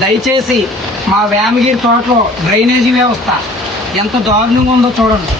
దయచేసి మా వేమగిరి తోటలో డ్రైనేజీ వ్యవస్థ ఎంత దారుణంగా ఉందో చూడండి.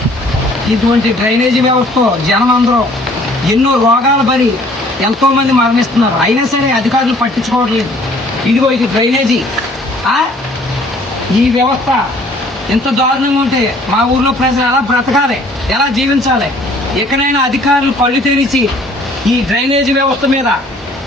ఇటువంటి డ్రైనేజీ వ్యవస్థతో జనం అందరూ ఎన్నో రోగాలు పడి ఎంతోమంది మరణిస్తున్నారు. అయినా సరే అధికారులు పట్టించుకోవట్లేదు. ఇదిగో ఇది డ్రైనేజీ. ఈ వ్యవస్థ ఎంత దారుణంగా ఉంటే మా ఊర్లో ప్రజలు ఎలా బ్రతకాలి, ఎలా జీవించాలి? ఎక్కడైనా అధికారులు కళ్ళు తెరిచి ఈ డ్రైనేజీ వ్యవస్థ మీద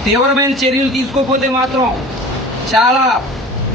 తీవ్రమైన చర్యలు తీసుకోకపోతే మాత్రం చాలా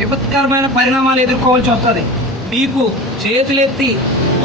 విపత్కరమైన పరిణామాలు ఎదుర్కోవాల్సి వస్తుంది. మీకు చేతులెత్తి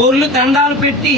ఒళ్ళు దండాలు పెట్టి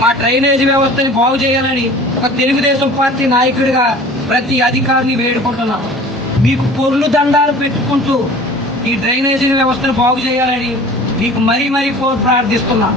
మా డ్రైనేజీ వ్యవస్థని బాగు చేయాలని ఒక తెలుగుదేశం పార్టీ నాయకుడిగా ప్రతి అధికారిని వేడుకుంటున్నాం. మీకు పొర్లు దండాలు పెట్టుకుంటూ ఈ డ్రైనేజీ వ్యవస్థను బాగు చేయాలని మీకు మరీ మరీ ప్రార్థిస్తున్నా.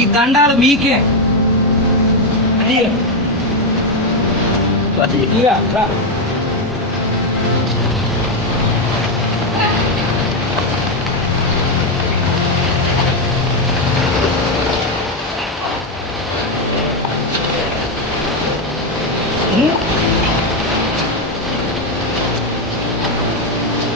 ఈ దండాలు మీకే.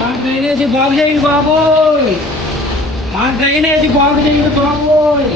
మా డ్రైనేజీ బాగు చేయండి బాబోయ్, మా డ్రైనేజీ బాగు చేయండి బాబోయ్,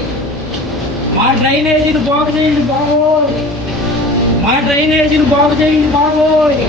మా డ్రైనేజీని బాగు చేయండి బాబోయ్, మా డ్రైనేజీని బాగు చేయండి బాబోయ్,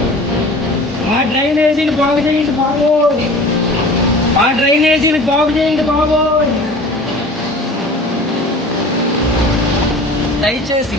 మా డ్రైనేజీని బాగు చేయండి బాబోయ్, మా డ్రైనేజీని బాగు చేయండి బాబోయ్. దయచేసి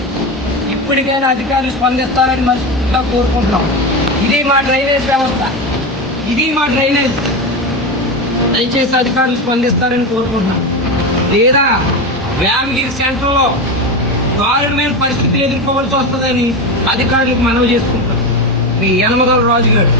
ఇప్పటికైనా అధికారులు స్పందిస్తారని మనస్ఫూర్తిగా కోరుకుంటున్నాం. ఇది మా డ్రైనేజ్ వ్యవస్థ, ఇది మా డ్రైనేజ్. దయచేసి అధికారులు స్పందిస్తారని కోరుకుంటున్నాం. లేదా వేమగిరి సెంటర్లో దారుణమైన పరిస్థితులు ఎదుర్కోవాల్సి వస్తుందని అధికారులకు మనవి చేసుకుంటాం. మీ యనమగల రాజు గారు.